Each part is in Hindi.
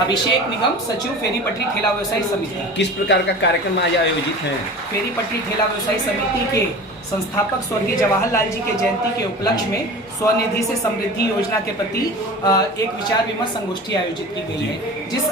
अभिषेक निगम, सचिव फेरी पटरी ठेला व्यवसायी समिति। किस प्रकार का कार्यक्रम आज आयोजित है? फेरी पटरी ठेला व्यवसायी समिति के संस्थापक स्वर्गीय जवाहरलाल जी के जयंती के उपलक्ष्य में स्वनिधि से समृद्धि योजना के प्रति एक विचार विमर्श संगोष्ठी आयोजित की गई है। जिस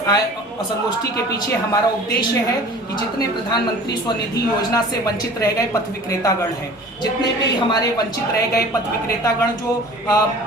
संगोष्ठी के पीछे हमारा उद्देश्य है कि जितने प्रधानमंत्री स्वनिधि योजना से वंचित रह गए पथ विक्रेतागण हैं, जितने भी हमारे वंचित रह गए पथ विक्रेतागण जो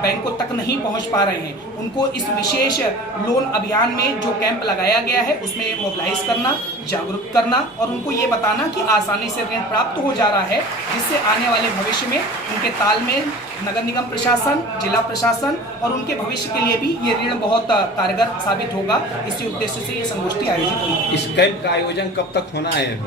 बैंकों तक नहीं पहुंच पा रहे हैं, उनको इस विशेष लोन अभियान में जो कैंप लगाया गया है उसमें मोबिलाइज करना, जागरूक करना और उनको ये बताना कि आसानी से ऋण प्राप्त हो जा रहा है, जिससे आने वाले भविष्य में उनके तालमेल नगर निगम प्रशासन, जिला प्रशासन और उनके भविष्य के लिए भी ये ऋण बहुत कारगर साबित होगा। इसी उद्देश्य से ये संगोष्ठी आयोजित हुई है। इस कैंप का आयोजन कब तक होना है?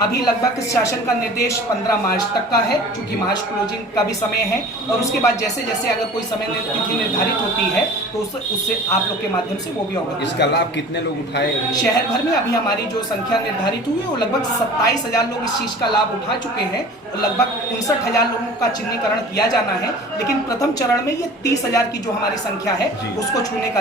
अभी लगभग शासन का निर्देश 15 मार्च तक का है, क्योंकि मार्च क्लोजिंग का भी समय है और उसके बाद जैसे जैसे अगर कोई समय तिथि निर्धारित होती है तो उससे आप लोग के माध्यम से वो भी होगा। इसका लाभ कितने लोग उठाए? शहर भर में अभी हमारी जो संख्या निर्धारित हुई है वो लगभग 27,000 लोग इस चीज का लाभ उठा चुके हैं और लगभग 59,000 लोगों का चिन्हीकरण किया जाना है। लेकिन प्रथम चरण में ये 30,000 की जो हमारी संख्या है उसको छूने का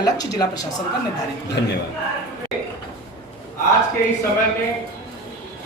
लक्ष्य जिला प्रशासन का निर्धारित है। धन्यवाद। आज के इस समय में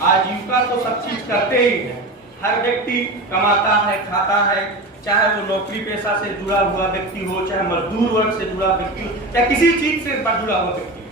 आजीविका तो सब चीज करते ही है, हर व्यक्ति कमाता है, खाता है, चाहे वो नौकरी पेशा से जुड़ा हुआ व्यक्ति हो, चाहे मजदूर वर्ग से जुड़ा व्यक्ति हो, चाहे किसी चीज से जुड़ा हुआ व्यक्ति हो।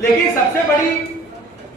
लेकिन सबसे बड़ी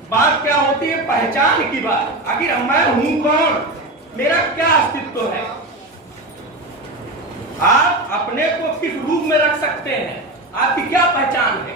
बात क्या होती है? पहचान की बात। आखिर मैं हूं कौन, मेरा क्या अस्तित्व है? आप अपने को किस रूप में रख सकते हैं? आपकी क्या पहचान है?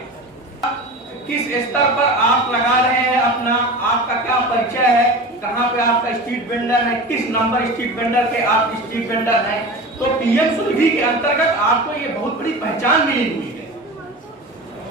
किस स्तर पर आप लगा रहे हैं अपना, आपका क्या परिचय है, कहां पे आपका स्ट्रीट वेंडर है, किस नंबर स्ट्रीट वेंडर के आप स्ट्रीट वेंडर हैं? तो पीएम स्वनिधि के अंतर्गत आपको ये बहुत बड़ी पहचान मिली हुई है।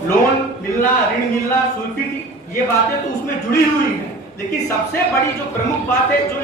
लोन मिलना, ऋण मिलना, स्वीकृति, ये बातें तो उसमें जुड़ी हुई है। लेकिन सबसे बड़ी जो प्रमुख बात है, जो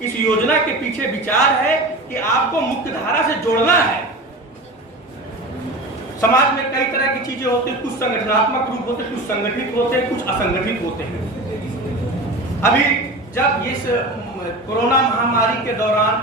इस योजना के पीछे विचार है कि आपको मुख्य धारा से जोड़ना है। समाज में कई तरह की चीजें होती हैं, कुछ संगठनात्मक रूप होते, कुछ संगठित होते हैं, कुछ असंगठित होते हैं। अभी जब इस कोरोना महामारी के दौरान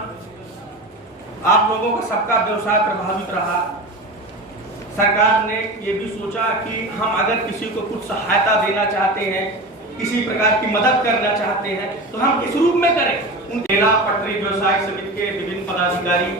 आप लोगों का सबका व्यवसाय प्रभावित रहा, सरकार ने ये भी सोचा कि हम अगर किसी को कुछ सहायता देना चाहते हैं, किसी प्रकार की मदद करना चाहते हैं, तो हम किस रूप में करें? ठेला पटरी व्यवसाय समिति के विभिन्न पदाधिकारी,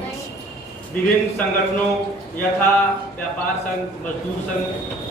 विभिन्न संगठनों यथा व्यापार संघ, मजदूर संघ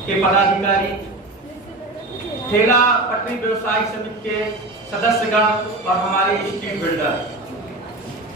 के पदाधिकारी, ठेला पटरी व्यवसाय समिति के सदस्यगण और हमारे स्ट्रीट बिल्डर।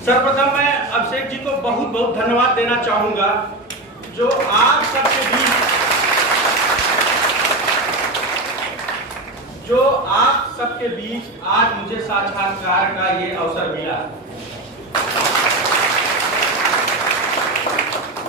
सर्वप्रथम मैं अभिषेक जी को बहुत बहुत धन्यवाद देना चाहूंगा, जो आप सबके बीच आज मुझे साक्षात्कार का ये अवसर मिला।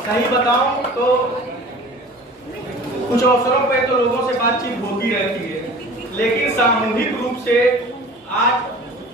सही बताऊं तो कुछ अवसरों पे तो लोगों से बातचीत होती रहती है, लेकिन सामूहिक रूप से आज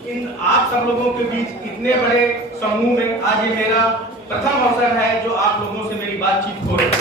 इन आप सब लोगों के बीच इतने बड़े समूह में आज ये मेरा प्रथम अवसर है जो आप लोगों से मेरी बातचीत हो रही है।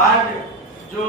आज जो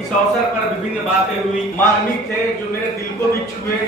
इस अवसर पर विभिन्न बातें हुई, मार्मिक थे, जो मेरे दिल को भी छुए।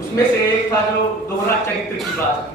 उसमें से एक था जो दोहरा चरित्र की बात।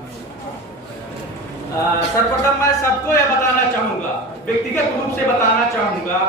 सर्वप्रथम मैं सबको यह बताना चाहूंगा, व्यक्तिगत रूप से बताना चाहूंगा,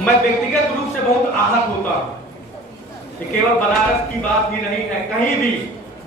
मैं व्यक्तिगत रूप से बहुत आहत होता हूं। ये केवल बनारस की बात भी नहीं है, कहीं भी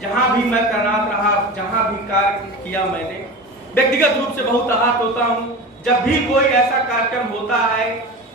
जहां भी मैं तैनात रहा, जहां भी कार्य किया मैंने, व्यक्तिगत रूप से बहुत आहत होता हूं। जब भी कोई ऐसा कार्यक्रम होता है,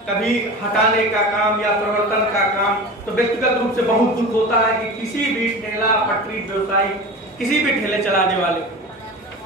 कभी हटाने का काम या प्रवर्तन का काम, तो व्यक्तिगत रूप से बहुत दुख होता है कि किसी भी ठेला पटरी व्यवसायी, किसी भी ठेले चलाने वाले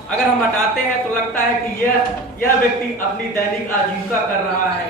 अगर हम हटाते हैं तो लगता है कि यह व्यक्ति अपनी दैनिक आजीविका कर रहा है,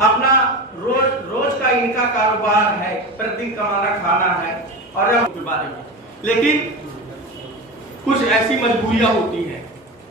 अपना रोज का इनका कारोबार है, प्रतिदिन कमाना खाना है और के बारे में। लेकिन कुछ ऐसी मजबूरियां होती हैं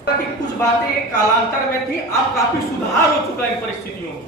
कि कुछ बातें कालांतर में थी, अब काफी सुधार हो चुका इन परिस्थितियों में।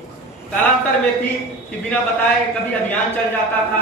कालांतर में थी कि बिना बताए कभी अभियान चल जाता था,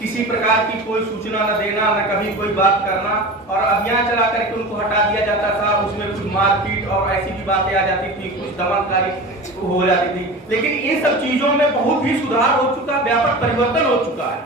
किसी प्रकार की कोई सूचना न देना, न कभी कोई बात करना, और अभियान चला करके उनको हटा दिया जाता था। उसमें कुछ मारपीट और ऐसी भी बातें आ जाती थी, कुछ दमनकारी हो जाती थी। लेकिन इन सब चीजों में बहुत ही सुधार हो चुका, व्यापक परिवर्तन हो चुका है।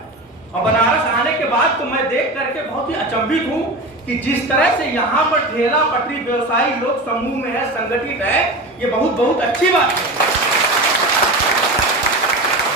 और बनारस आने के बाद तो मैं देख करके बहुत ही अचंभित हूँ कि जिस तरह से यहाँ पर ठेला पटरी व्यवसायी लोग समूह में है, संगठित है, ये बहुत बहुत अच्छी बात है।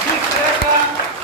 जिस तरह का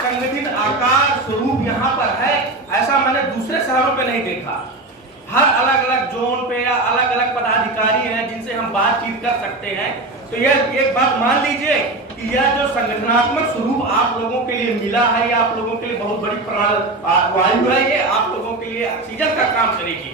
संगठित आकार स्वरूप यहाँ पर है, ऐसा मैंने दूसरे शहरों पे नहीं देखा। हर अलग अलग जोन पे या अलग अलग पदाधिकारी हैं जिनसे हम बातचीत कर सकते हैं। तो यह एक बात मान लीजिए कि यह जो संगठनात्मक स्वरूप आप लोगों के लिए मिला है, ये आप लोगों के लिए बहुत बड़ी प्राणवायु है, ये आप लोगों के लिए ऑक्सीजन का काम करेगी।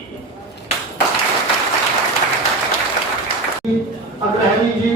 अग्रहणी जी,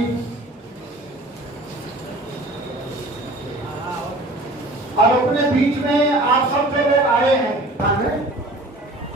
और अपने बीच में आप सब जो लोग आए हैं,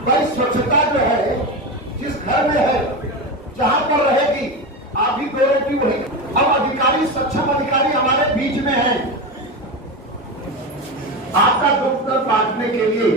भाई स्वच्छता जो है जिस घर में है, जहां पर रहेगी, आप भी दो रोटी वही। अब अधिकारी, सक्षम अधिकारी हमारे बीच में है, आपका दुख दर्द बांटने के लिए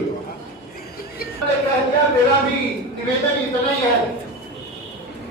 कह दिया। मेरा भी निवेदन इतना ही है,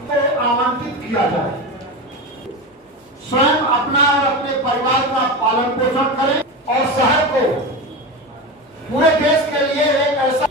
तो आमंत्रित किया जाए, स्वयं अपना और अपने परिवार का पालन पोषण करें और शहर को पूरे देश के लिए एक ऐसा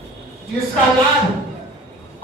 जिसका लाभ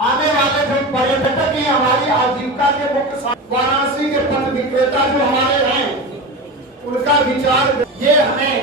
आने वाले जो पर्यटक ही हमारी आजीविका के मुख्य वाराणसी के पथ विक्रेता जो हमारे हैं, उनका विचार ये हमें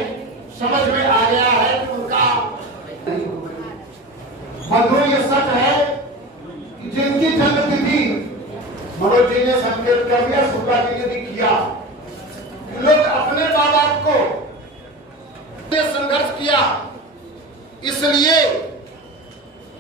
समझ में आ गया है कि उनका मधुर ये सच है कि जिनकी जन्म तिथि मनोज जी ने संकेत कर दिया, शुक्ला जी ने भी किया, लोग अपने माँ बाप को संघर्ष किया। इसलिए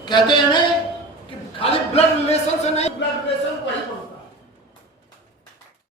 कहते हैं कि खाली ब्लड रिलेशन से नहीं, ब्लड रिलेशन वही